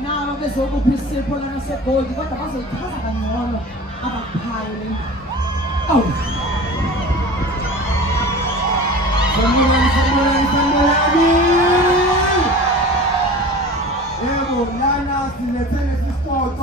Now I'm so good. Pissy, put on a set gold. You got the house of Casa and all about piling. Oh, Nana, the tennis sport.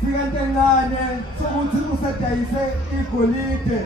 Sigantengane, sokuthi usedayise igolide.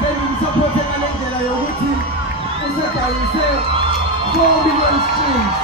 Sengimsupporting ngendlela yokuthi usedayise 4 million streams.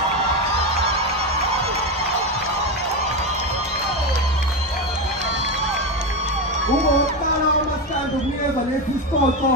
Ugoqala amahlanda ukunikeza lesi siphoto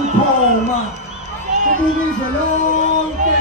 uphoma kubizwe lonke.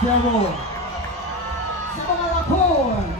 Siyabonga. Sibonga kakhulu.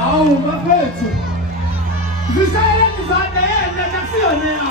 Awu bafethu. Zisayela izandla yena nakusiyona ya.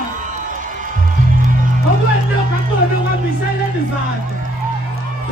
Okwento kakhulu kwamisela izandla.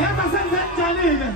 Yaza senze njani ke?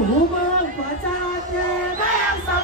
Uba bathathe bayasa